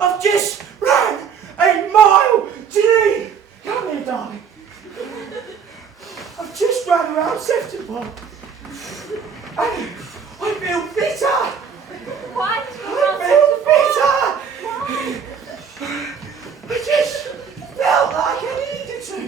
I've just ran a mile today. Come here, darling. I've just ran around Sefton Park. And I feel fitter. What? I feel fitter. I just felt like I needed to.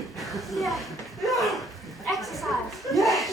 Yeah. Yeah. Exercise. Yes.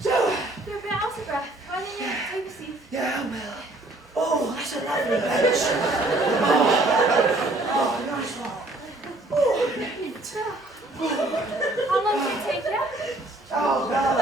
So. You're a bit out of breath. Why don't you take a seat? Yeah, well. Oh, that's a lovely bench. Oh, nice one. Oh. How long did it take you? Oh, well.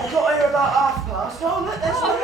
I got here about past. Oh, look, there's one.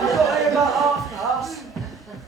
I got here about past.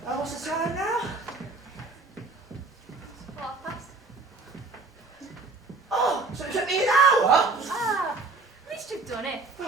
What's the time now? 1:30. Oh, so it took me an hour? At least you've done it. Oh,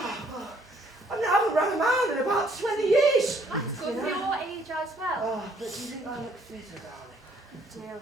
I haven't run a mile in about 20 years. That's good for your age as well. Oh, but do you think I look fitter, darling?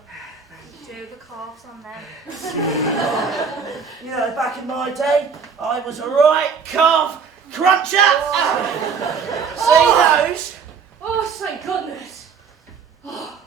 Do the calves on them. You know, back in my day, I was a right calf cruncher. See those? Oh, thank goodness. Oh,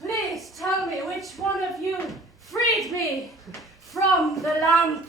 please tell me which one of you freed me from the lamp.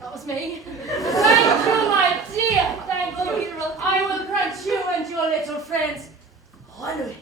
That was me. Thank you, my dear. Thank you. I will grant you and your little friends one wish.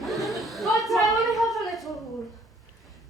But I only have a little rule.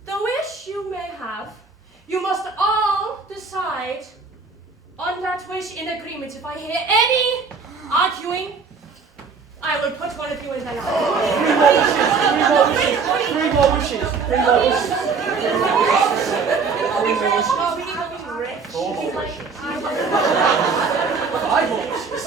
The wish you may have, you must all decide on that wish in agreement. If I hear any arguing, I will put one of you in the lamp. Three more wishes.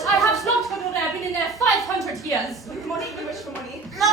I have not gone there. I've been in there 500 years. Money, you wish for money. No!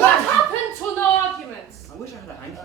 What happened to no arguments? I wish I had a hanky.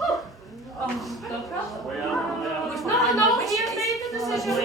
Oh, no problem. We are. No, he made the decision. We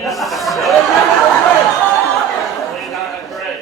don't agree.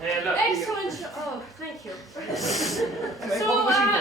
Here, look. Excellent. Oh, thank you. So,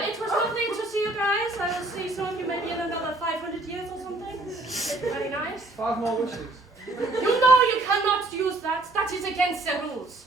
it was lovely to see you guys. I will see some of you maybe in another 500 years or something. Very nice. 5 more wishes. You know you cannot use that. That is against the rules.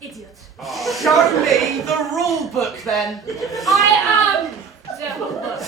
Idiot. Oh. Show me the rule book then. I am the rule book.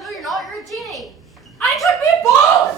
No, you're not. You're a genie. I could be both!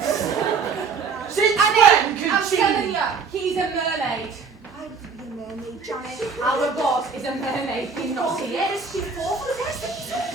Since I'm when could telling you? you, he's a mermaid. I want to be a mermaid, Janet. Our boss is a mermaid. He's not seen it. Before for the rest of his life.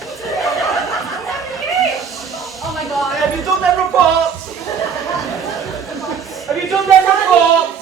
Have you done them reports? Have you done them reports?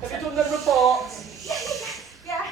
Have you done them reports? Yeah.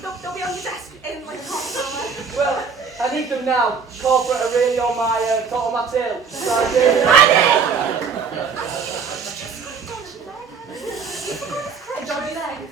They'll be on your desk in like half an hour. Well, I need them now. Corporate are really on my top of my tail. So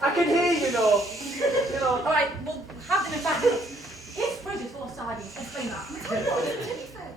I can hear you know. Alright, we'll have them in back. His fridge is full of sardines. Explain that. To be fair,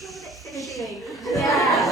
you're a bit fishy. Yeah.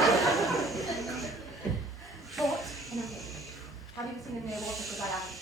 But, have you ever seen him near water? Because I haven't.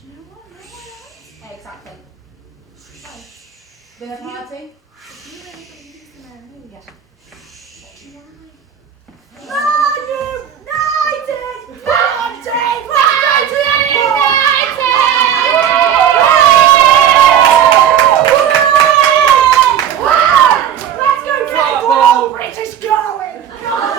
Do you know what? No, I haven't. Exactly. Dinner party? Yeah.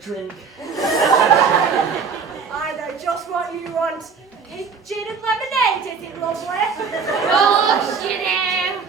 Drink. I know just what you want. Is gin and lemonade, is it lovely? Gosh, you know.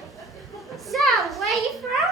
So, where you from?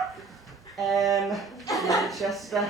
Manchester.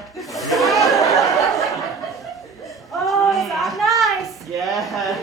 Oh, is that nice? Yeah.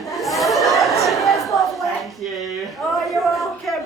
Cheers, lovely. Thank you. Oh, you're welcome.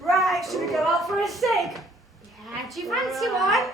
Right, should we go out for a cig? Yeah, do you fancy one?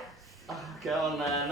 Oh, go on then.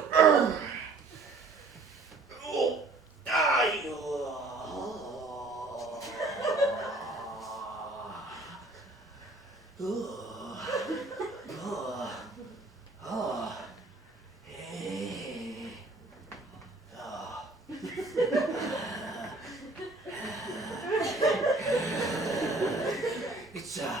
It's a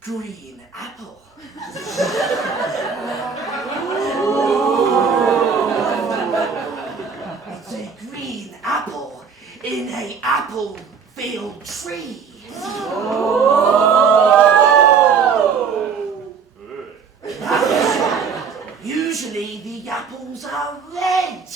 green apple. It's a green apple in a apple-filled tree. Usually the apples are red.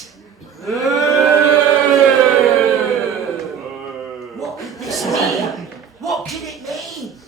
What could this mean? What could it mean?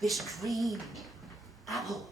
This green apple.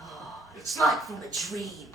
Oh, it's like from a dream.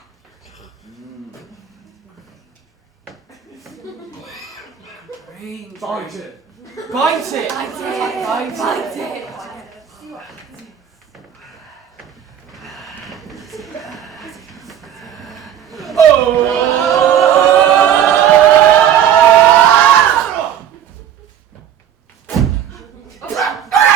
Green. Bite it. Bite it. Bite it.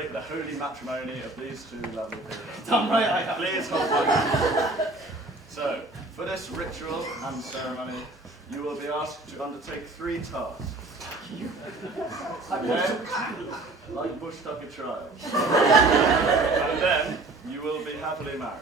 celebrate the holy matrimony of these two lovely people. Damn right I am. Please hold on. So, for this ritual and ceremony, you will be asked to undertake 3 tasks. Then, like Bush Tucker trial. And then, you will be happily married.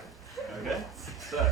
Okay? So,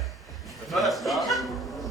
the first task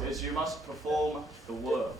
is you must perform the worm.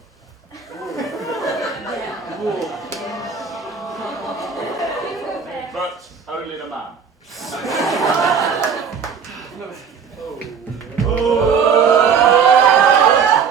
But only the man.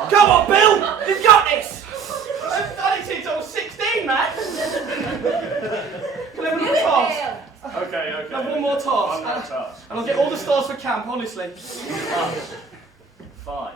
Come on, Bill! You've got this! I've done it since I was 16, man! Can I have another task? Okay. Have one more task. One more task. And I'll get all the stars for camp, honestly. Find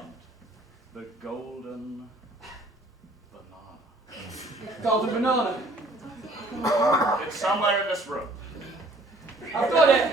the golden banana. Golden banana. It's somewhere in this room. I've got it.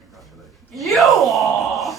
Congratulations. You are!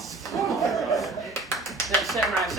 Second round.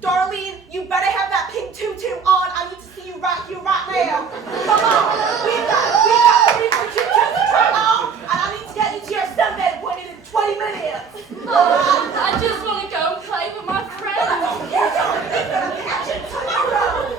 Darlene, you better have that pink tutu on. I need to see you right here, right now. Come on, we've got 3 more tutus to try on, and I need to get into your sunbed appointment in 20 minutes. I just want to go and play with my friends. You're gonna catch it tomorrow.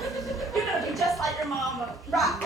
You're gonna be just like your mama. Right.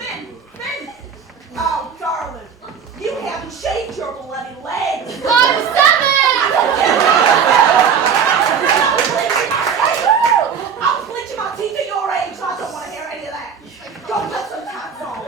Finn. Oh, darling, you haven't shaved your bloody legs. I'm 7! I'm clenching my teeth at your age, so I don't want to hear any of that. Go put some tights on.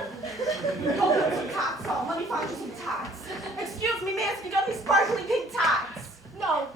Let me find you some tights. Excuse me, miss, you got any sparkly pink tights? No.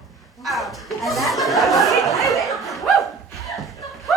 Oh, and that's Woo!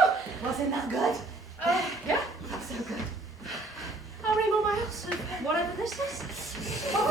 Wasn't that good? Yeah. That's so good. How many more miles of whatever this is? 30?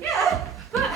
Yeah. But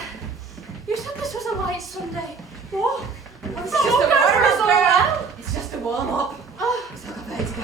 you said this was a light Sunday walk. It's just a warm-up, girl. It's just a warm-up. Oh, We still got way to go.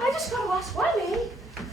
I just got to ask, why me?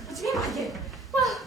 What do you mean by you? Well,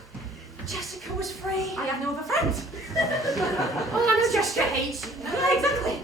Jessica was free. I have no other friends. Well, I know Jessica hates you. Yeah, exactly.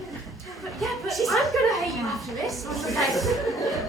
But I'm gonna hate you after this. Okay.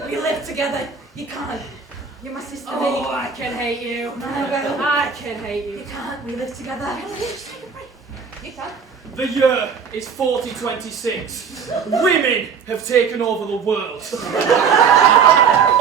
We live together. You can't. You're my sister, Oh, me. I can hate you. well. I can hate You you. can't. We live together. Just take a break. You can. The year is 4026. Women have taken over the world.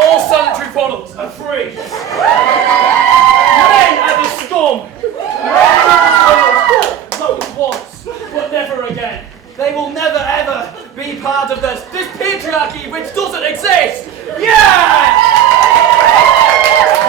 All sanitary products are free. Men are the scum. Those once, but never again. They will never ever be part of this patriarchy which doesn't exist. Yeah!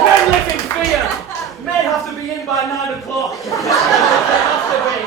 Men live in fear. Men have to be in by 9 o'clock. They have to be.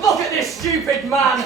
Look at this stupid man.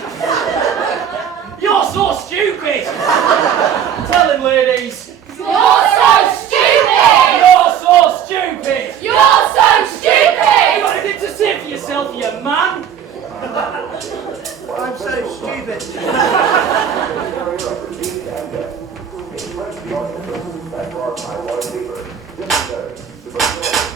You're so stupid. Tell him, ladies. You're so stupid! You're so stupid. You're so You stupid! got anything to say for yourself, you man? I'm so stupid.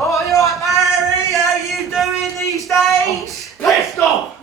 Oh, you alright, Mary? How you doing these days? Pissed off!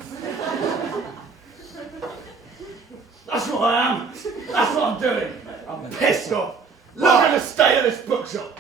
That's what I am. That's what I'm doing. I'm pissed off. Look at the state of this bookshop.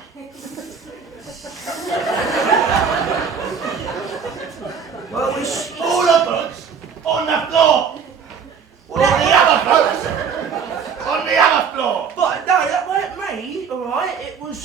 Well, All the books on the floor. All the other books on the other floor. But no, that weren't me, alright? It was,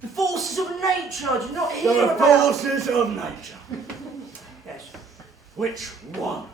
the forces of nature. Do you not hear The about... forces of nature. Yes. Which one?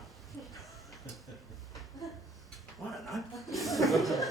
I don't know.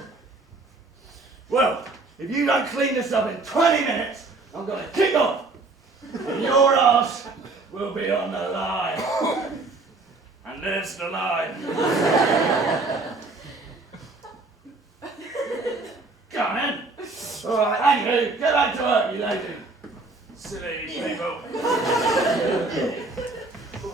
Well, if you don't clean this up in 20 minutes, I'm going to kick off. And your ass will be on the line. And there's the line. Come on in. Alright, anywho, get back to work, you lady. Silly people.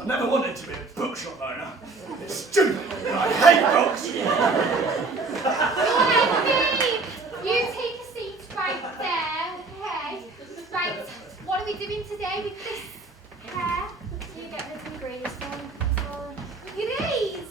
I never wanted to be a bookshop owner. It's stupid, and I hate books. Alright, you take a seat right there, okay? Right, what are we doing today with this hair? So you get rid of some greys from greys?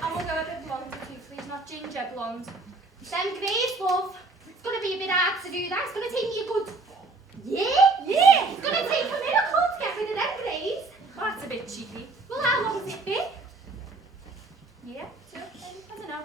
And we'll go a bit blonde too, please, not ginger blonde. Them greys, love. It's going to be a bit hard to do that. It's going to take me a good... Yeah. It's going to take a miracle to get rid of them greys. That's a bit cheeky. Well, how long has it been? Yeah, sure. I don't know.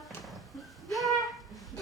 Yeah,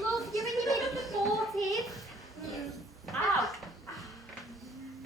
love, you're in your mid-40s. Ow.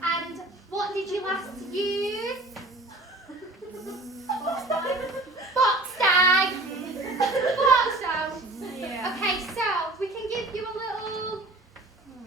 And what did you last use? Box dye. Box dye. Yeah. Okay, so we can give you a little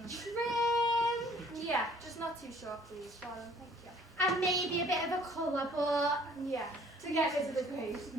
trim. Yeah, just not too short, please, darling. Thank you. And maybe a bit of a colour, but Yeah, to get rid of the greys.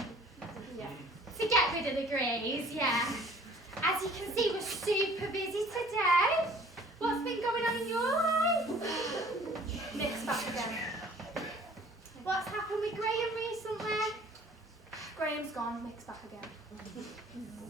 Yeah. to get rid of the greys, yeah. As you can see, we're super busy today. What's been going on in your life? Mix back again. What's happened with Graham recently? Graham's gone, mix back again.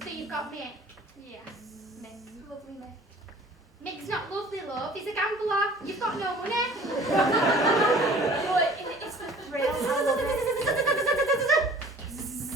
So you've got Mick. Yeah. Mix. Lovely mix. Mick's not lovely, love. He's a gambler. You've got no money. But it's the thrill. I love it.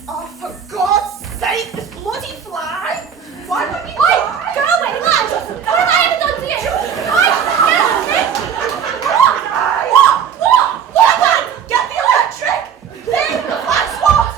Oh, for God's sake, this bloody fly! Why would you Oi! Go away, lad! What have I ever done to you? Oi! Get What, lad? Get the electric! Leave the flag swat!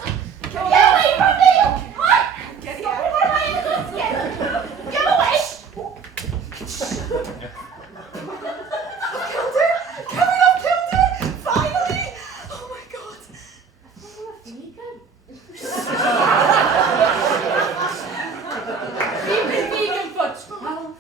away from me! Oi! Get What have I ever done to you? Go away! I've killed it! Finally! Oh my God! You've been vegan for 12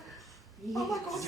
Oh my God!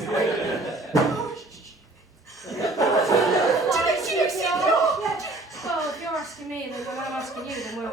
Well, if you're asking me, then when I'm asking you, then we're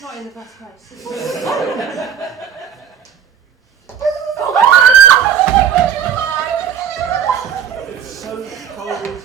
not in the best place. It's so cold.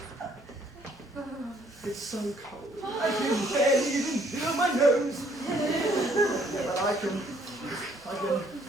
It's so cold. I can barely even feel my nose. But I can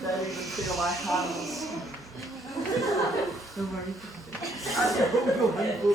barely even feel my hands. Don't worry. I will hold your hand for you.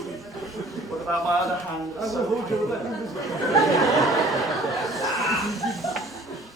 What about my other hand? I will hold your hand as well.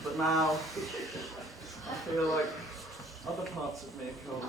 But now, I feel like other parts of me are cold.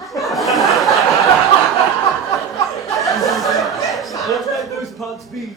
What might those parts be?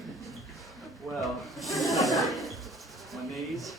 Well, my knees,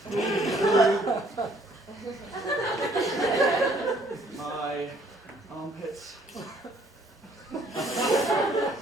my armpits,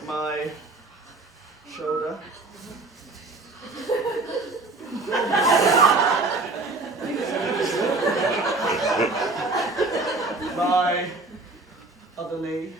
my shoulder, my other knee.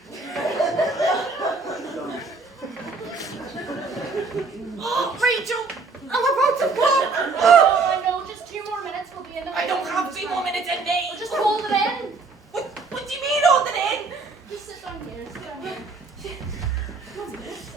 Rachel! I'm about to walk! Oh, I know. Just 2 more minutes. We'll be in the... I don't have 2 more minutes in me! Just hold it in. What do you mean hold it in? Just sit down here. Sit down here.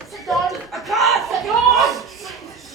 Sit down. I can't!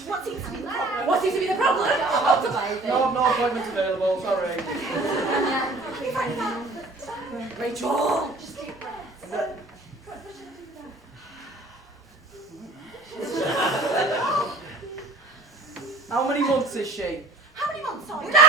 What seems to be the problem? What seems to be the problem? No appointments available, sorry. Rachel! Just take breaths. How many months is she? How many months are you? 9!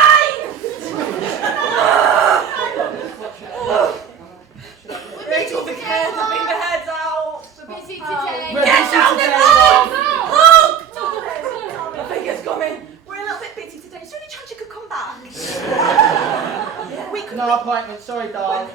Rachel, the cares have been the heads out! We're busy today. We're Get busy down today, and love. look! The finger's coming. We're a little bit busy today. Is there any chance you could come back? We could No appointment, sorry, darling.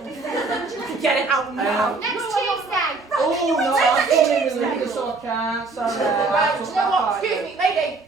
get it out now. Next Tuesday. Oh, no, I'm coming with Linda, so I can't. Sorry. Right, you know what? Excuse me, lady.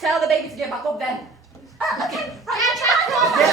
Tell the baby to get back up then. Okay, right. Get back up. Get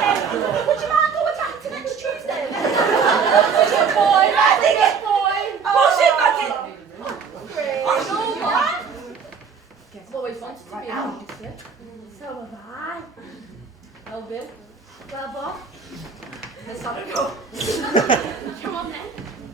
back Would you mind going back to next Tuesday? Good boy. Good boy. Push it back in. No one. I've always wanted to be an artist. So have I. Well, Bill. Well, Bob. had a go. Come on then.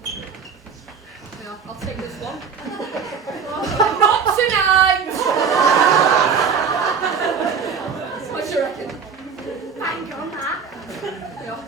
Yeah, I'll take this one. Not tonight! What do you reckon? Bang on that. Yeah.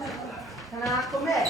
Can I come in?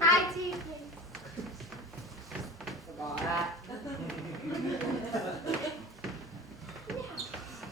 I do, please. Forgot that.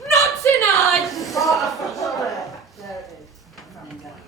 Not tonight! Oh, sorry. There it is. I found that.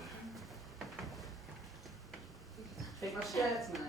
Think my skirt's nice.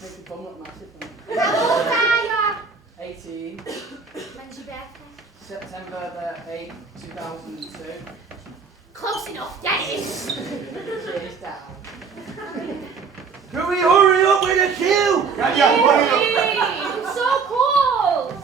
Make your bum look massive. How old are 18, you? When's your birthday? September the 8th, 2002. Close enough, Dennis. Cheers down. Can we hurry up with the queue? Can you hurry up? It's so cold.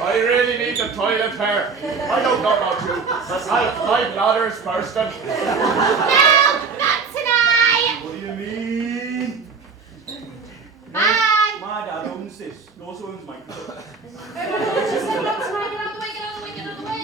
I really need the toilet here. I don't know about you, but my bladder's bursting. No, not tonight. What do you mean? Bye. My dad owns this. He also owns my club. She said not tonight. Get out of the way, get out of the way, get out of the way.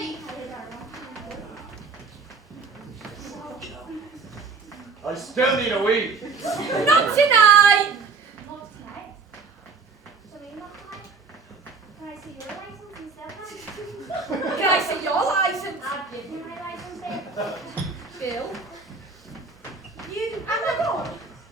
I still need a wee. Not tonight! Not tonight. So you're not tonight? Can I see your license instead? Can I see your license? I'll give you my license then. Bill? You, oh my god,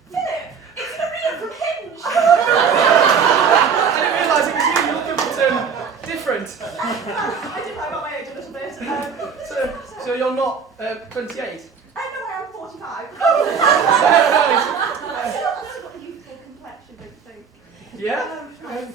Philip, it's Maria from Hinge. I didn't realise it was you. You look a bit different. I did lie about my age a little bit. So you're not 28? I know I am 45. Right. I've still got a youthful complexion, don't you think? Yeah? So, I've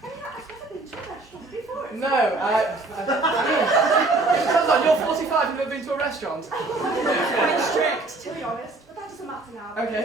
never been to a restaurant before. No, hold on, you're 45 and you've never been to a restaurant? Quite strict, to be honest, but that doesn't matter now. Okay,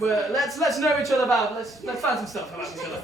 well, let's know each other about, let's find some stuff about each other.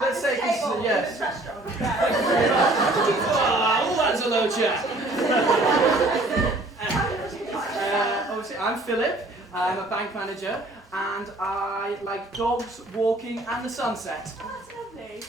Let's say, table yes. in this restaurant. Oh, that's a low chat. Obviously, I'm Philip, I'm a bank manager, and I like dogs, walking, and the sunset. Oh, that's lovely.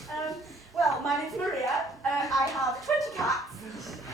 Well, my name's Maria. I have 20 cats.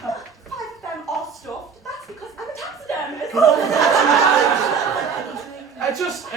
5 of them are stuffed. That's because I'm a taxidermist. Just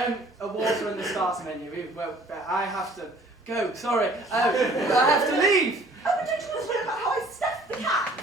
a water and the stars menu. Well, I have to go. Sorry, I have to leave. Oh, but don't you want to learn about how I stuffed the cats?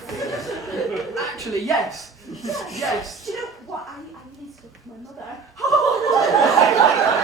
Actually, yes. Yes. Do you know what? I really stuffed my mother.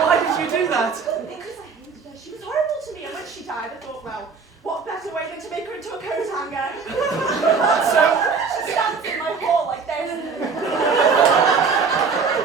Why did you do that? Because I hated her. She was horrible to me, and when she died, I thought, well, what better way than to make her into a coat hanger? She stands in my hall like this.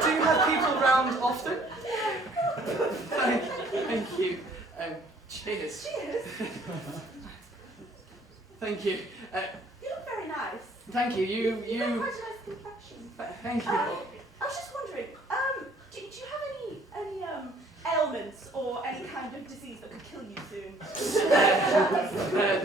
Do you have people round often? Thank you. Cheers. Cheers. Thank you. You look very nice. Thank you. You've got You. quite a nice complexion. Thank you. I was just wondering, do you have any ailments or any kind of disease that could kill you soon?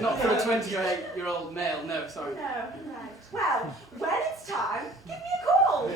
Not for a 28-year-old male. No, sorry. No, right. Well, when it's time, give me a call. I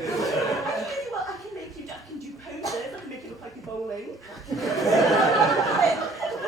can make you. I can do poses. I can make you look like you're bowling. Put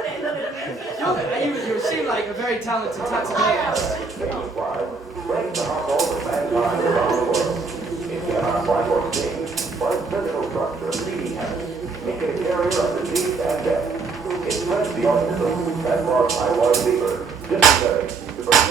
it in the middle. You seem like a very talented taxidermist. Physical structure, leading habits, make it a carrier of disease and death. It spreads the organism that brought I was fever, dysentery, tuberculosis,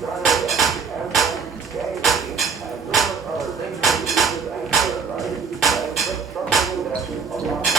diarrhea, anthrax, gangrene, and numerous other dangerous diseases and parasites that inflict troubling death a long time.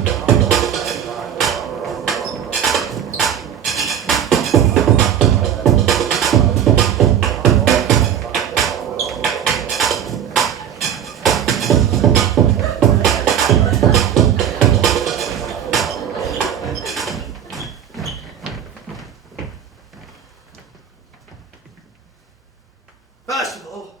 First of all,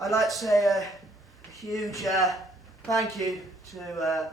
I'd like to say a huge thank you to the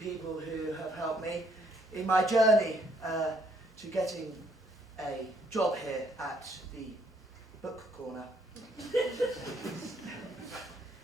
people who have helped me in my journey to getting a job here at the book corner.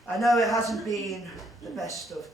I know it hasn't been the best of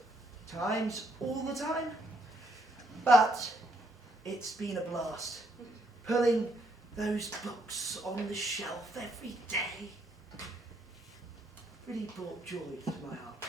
times all the time, But it's been a blast. Pulling those books on the shelf every day really brought joy to my heart.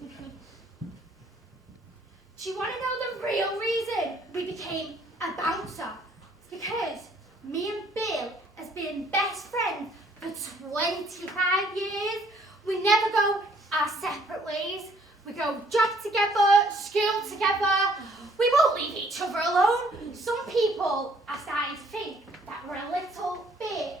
Do you want to know the real reason we became a bouncer? It's because me and Bill has been best friends for 25 years. We never go our separate ways. We go job together, school together. We won't leave each other alone. Some people are starting to think that we're a little bit.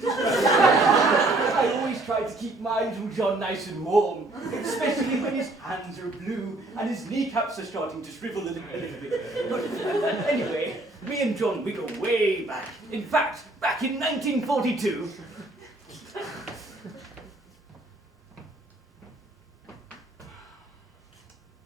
I always try to keep my little John nice and warm, especially when his hands are blue and his kneecaps are starting to shrivel a little bit. But anyway, me and John, we go way back. In fact, back in 1942.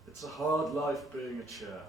It's a hard life being a chair.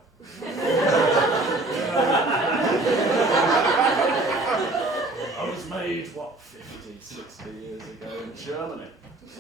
I was made, 50, 60 years ago in Germany.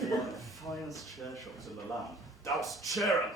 In one of the finest chair shops in the land. Das Chairen.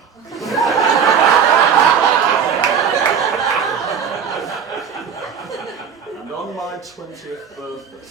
And on my 20th birthday.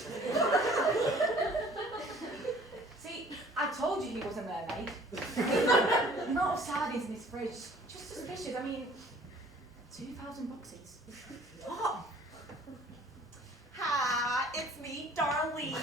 See, I told you he was a mermaid. Not of sardines in his fridge, just suspicious. I mean, 2,000 boxes. What? Hi, it's me, Darlene.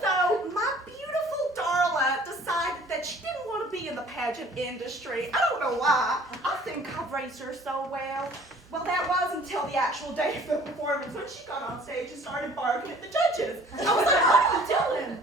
So, my beautiful Darla decided that she didn't want to be in the pageant industry. I don't know why. I think I've raised her so well. Well, that was until the actual day of the performance when she got on stage and started barking at the judges. I was like, what are you doing?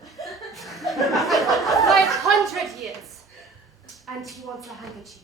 500 years. And he wants a handkerchief.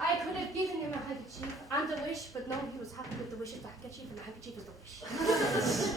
I could have given him a handkerchief and a wish, but no, he was happy with the wish of the handkerchief, and the handkerchief was the wish.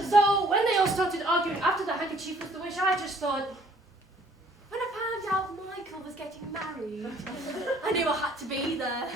So when they all started arguing after the handkerchief was the wish, I just thought, when I found out Michael was getting married, I knew I had to be there.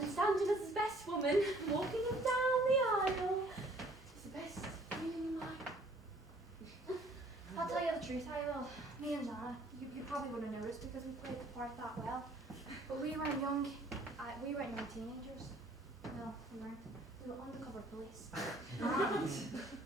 And standing as his best woman, walking him down the aisle, was the best feeling in life. I'll tell you the truth, I will. Me and Zara, you probably wouldn't have noticed because we played the part that well. But we weren't young. We weren't young teenagers. No, we weren't. We were undercover police. And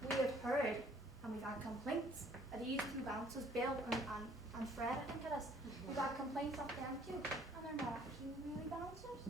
we have heard, and we've had complaints of these two bouncers, Bill and Fred, I think it is. We've had complaints of them too, and they're not actually really bouncers.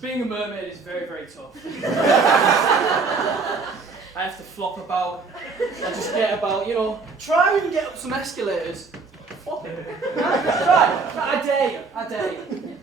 Being a mermaid is very, very tough. I have to flop about. I just get about, try and get up some escalators. Flop it. Try. I dare you.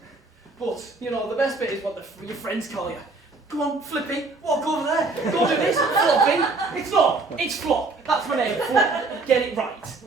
But, the best bit is what your friends call you. Go on, Flippy, walk over there. Go do this, Floppy. It's not, it's Flop. That's my name, Flop. Get it right.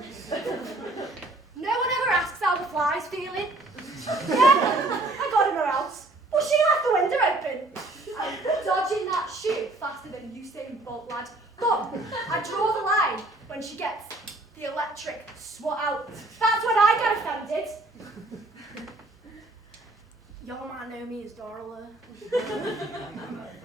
No one ever asks how the fly's feeling. Yeah, I got in her house. Well, she left the window open. I'm dodging that shoe faster than Usain Bolt, lad. But I draw the line when she gets the electric swat out. That's when I get offended. Y'all might know me as Darla, the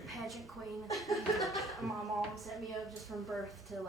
pageant queen. And my mom set me up just from birth to,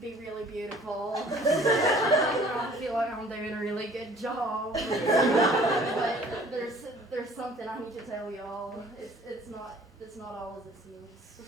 be really beautiful. I feel like I'm doing a really good job. But there's something I need to tell y'all. It's not all as it seems.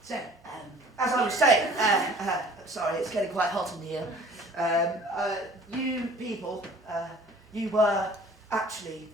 So, as I was saying, sorry, it's getting quite hot in here. You people, you were actually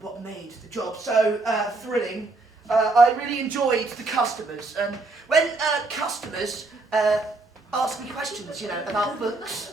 what made the job so thrilling. I really enjoyed the customers, and when customers ask me questions, about books,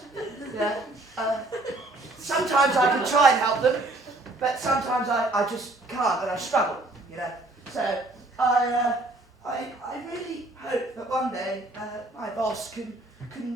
sometimes I can try and help them, but sometimes I just can't, and I struggle, So I really hope that one day my boss can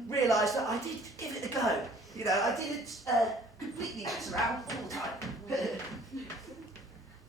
realise that I did give it a go. I didn't completely mess around all the time.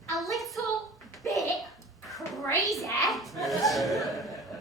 A little bit crazy.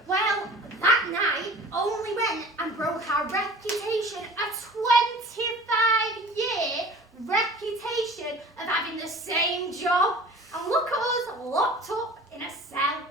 Well, that night only went and broke our reputation, a 25-year reputation of having the same job. And look at us locked up in a cell.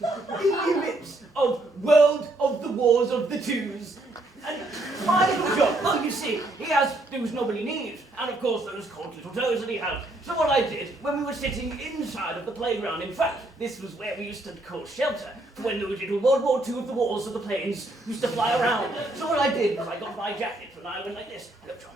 In the midst of World of the Wars of the Twos. And my little job. Well, you see, there was nobody near, and of course those cold little toes that he had. So what I did, when we were sitting inside of the playground, in fact, this was where we used to call shelter, when there was little World War II of the walls of the planes used to fly around. So what I did was I got my jacket, and I went like this. Hello, John.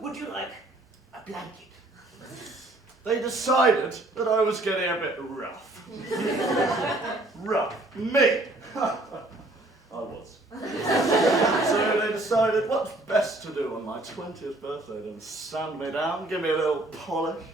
Would you like a blanket? They decided that I was getting a bit rough. Rough. Me. I was. So they decided what's best to do on my 20th birthday than sand me down, give me a little polish,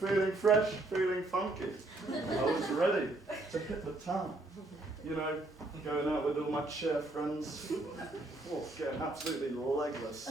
feeling fresh, feeling funky. I was ready to hit the town. You know, going out with all my cheer friends. Oh, getting absolutely legless.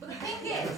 But the thing is,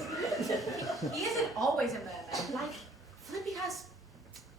he isn't always a mermaid. Like, Flippy has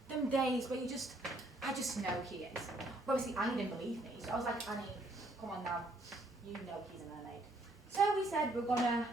them days where I just know he is. But obviously, Annie didn't believe me, so I was like, Annie, come on now, you know he's a mermaid. So we said we're gonna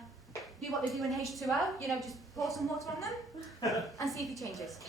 do what they do in H2O, you know, just pour some water on them and see if he changes.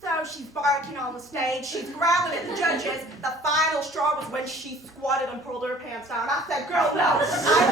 So she's barking on the stage, she's growling at the judges. The final straw was when she squatted and pulled her pants down. I said, girl, no. I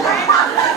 ran out there.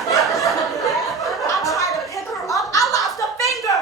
I tried to pick her up. I lost a finger.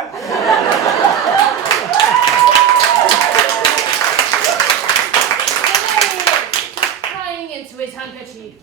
Crying into his handkerchief.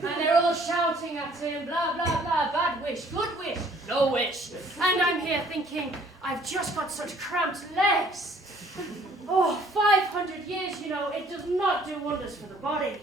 And they're all shouting at him, blah, blah, blah, bad wish, good wish, no wish. And I'm here thinking, I've just got such cramped legs. Oh, 500 years, you know, it does not do wonders for the body.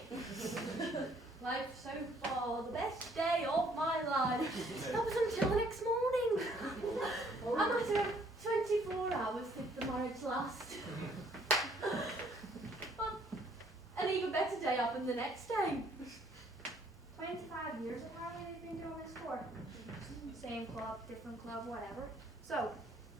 Life so far, the best day of my life. That was until the next morning. A matter of 24 hours did the marriage last. But an even better day happened the next day. 25 years apparently they've been doing this for. Same club, different club, whatever. So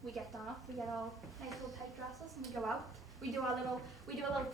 we get done up, we get all nice little tight dresses, and we go out. We do a little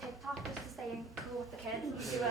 TikTok just to stay cool with the kids. We do a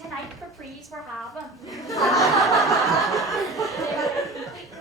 tonight for prees we're having.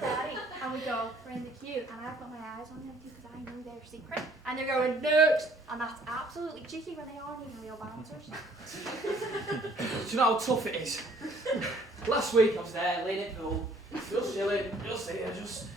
Daddy, and we go, we're in the queue, and I've got my eyes on them because I know their secret, and they're going next, and that's absolutely cheeky when they aren't even real bouncers. Do you know how tough it is? Last week I was there, laying in pool, just chilling, just here, just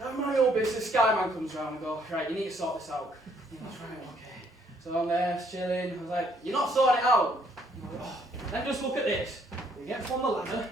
having my own business. Skyman comes round and goes, right, you need to sort this out. You know, right, okay. So I'm there, chilling, I was like, you're not sorting it out. I'm like, oh, then just look at this. He gets on the ladder,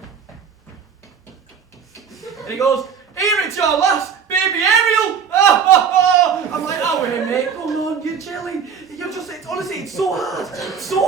and he goes, here it's your last baby Ariel! I'm like, oh, wait, mate, come on, you're chilling. You're just, honestly, it's so hard. So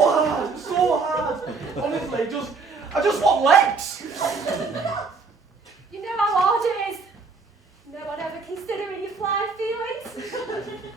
hard. Honestly, I just want legs. You know how hard it is. No one ever considering your fly feelings.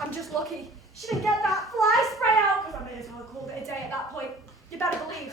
I'm just lucky she didn't get that fly spray out, because I may as well have called it a day at that point. You better believe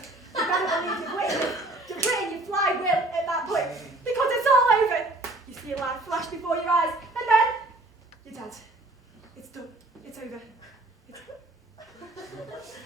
you've written your fly will at that point, because it's all over. You see a light flash before your eyes, and then you're dead. It's done. It's over.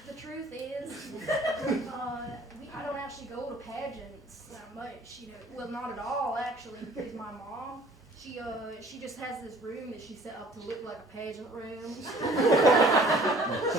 The truth is, I don't actually go to pageants that much, you know. Well, not at all, actually, because my mom, she just has this room that she set up to look like a pageant room.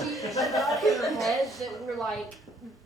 She got in her head that we're like,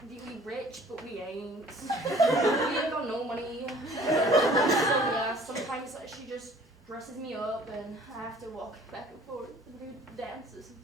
we rich, but we ain't. We ain't got no money. So yeah, sometimes she just dresses me up and I have to walk back and forth and do dances and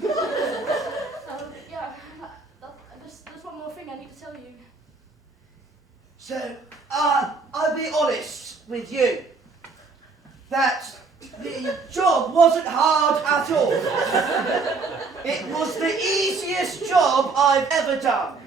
stuff. Yeah, there's one more thing I need to tell you. So, I'll be honest with you. That the job wasn't hard at all. It was the easiest job I've ever done.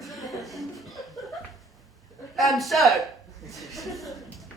And so,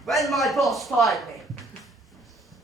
when my boss fired me,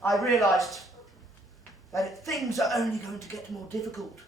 I realised that things are only going to get more difficult.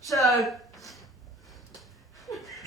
So,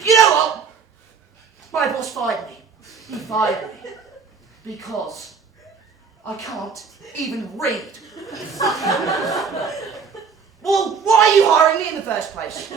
you know what? My boss fired me. He fired me because I can't even read. Well, why are you hiring me in the first place?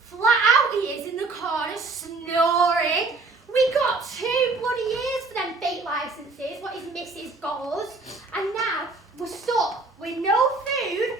Flat out he is in the corner snoring. We got 2 bloody years for them fake licenses, what his missus got us. And now we're stuck with no food,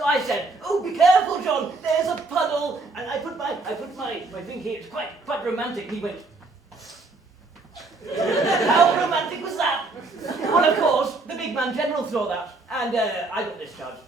So I said, "Oh, be careful, John. There's a puddle." And I put my thing here. It's quite romantic. And he went. How romantic was that? Well, of course, the big man general saw that, and I got discharged.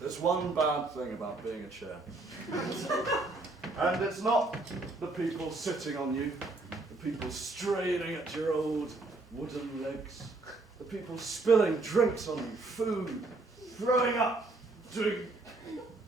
There's one bad thing about being a chair. And it's not the people sitting on you, the people straining at your old wooden legs, the people spilling drinks on you, food, throwing up,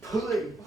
pulling.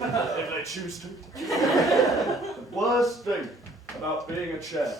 If they choose to. The worst thing about being a chair,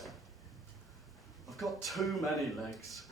I've got too many legs.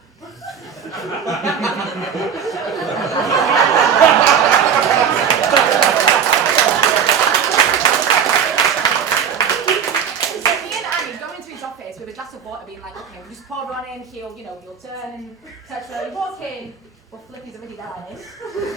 With a glass of water, being like, okay, we just pour one in, he'll turn and etc. He walks in, well, Flippy's already there, is.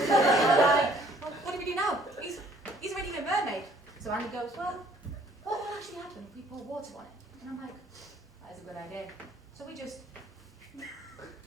And like, well, what do we do now? He's already a mermaid. So Andy goes, well, what will actually happen if we pour water on it? And I'm like, that is a good idea. So we just,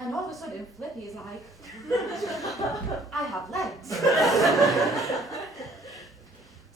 and all of a sudden, Flippy is like, I have legs.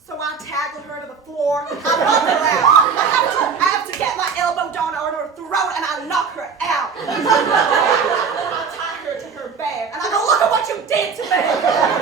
So I tackle her to the floor, I knock her out. I have to get my elbow down on her throat and I knock her out. I tie her to her bed and I go, look at what you did to me.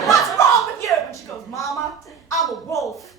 What's wrong with you? And she goes, Mama, I'm a wolf.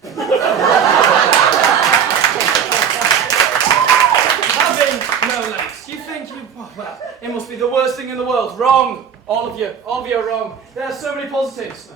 Having no legs. You think well, it must be the worst thing in the world. Wrong. All of you are wrong. There are so many positives.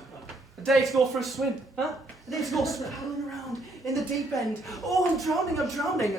A day to go for a swim, huh? A day to go paddling around in the deep end. Oh, I'm drowning.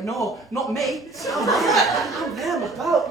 No, not me. I'm there, I'm about, Oh,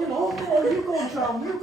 you go and drown. You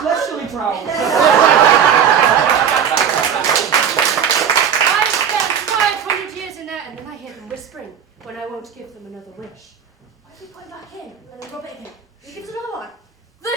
especially drown. I spent 500 years in there, and then I hear them whispering when I won't give them another wish. What if we put it back in and then rub it again? He gives another one. The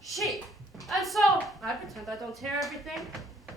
sheep. And so I pretend I don't hear everything.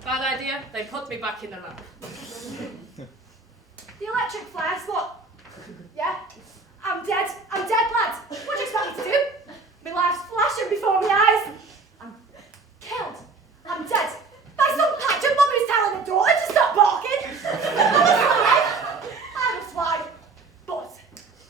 Bad idea. They put me back in the lab. The electric flares, what? Yeah? I'm dead, lads. What do you expect me to do? My life's flashing before my eyes. I'm killed. I'm dead. By some patch of mummy's telling the daughter to stop barking. I'm a fly. But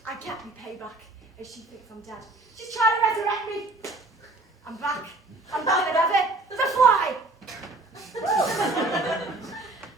I get me payback as she thinks I'm dead. She's trying to resurrect me. I'm back. I'm better than ever. The fly.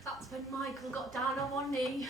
That's when Michael got down on one knee.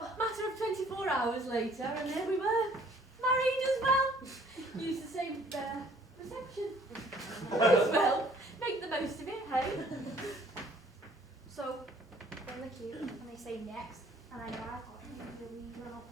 Matter of 24 hours later, and there we were, married as well. Use the same reception. Well, make the most of it, hey? So, when they cue and they say next, and I know I've got it really well.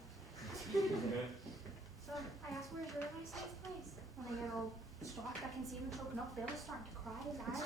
So, I ask, where's your license, please? And they go, Stark, I can see them choking up. Bill is starting to cry his eyes.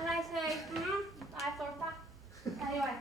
And I say, I thought that. Anyway,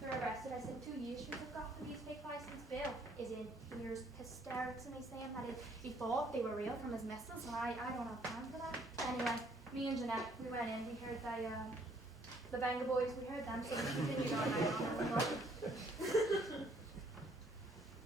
they're arrested. I said, 2 years you took off for these fake license. Bill is in tears, hysterics, and he's saying that he thought they were real from his missus, and I don't have time for that. Anyway, me and Jeanette, we went in, we heard the Banga Boys, we heard them, so we continued our night on.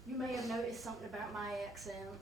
You may have noticed something about my accent.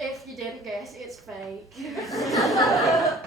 If you didn't guess, it's fake.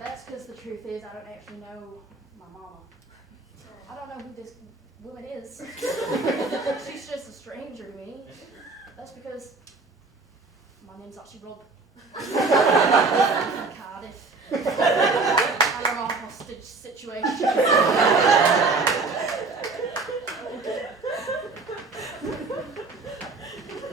That's because the truth is I don't actually know my mama. I don't know who this woman is. She's just a stranger to me. That's because my name's actually Rob.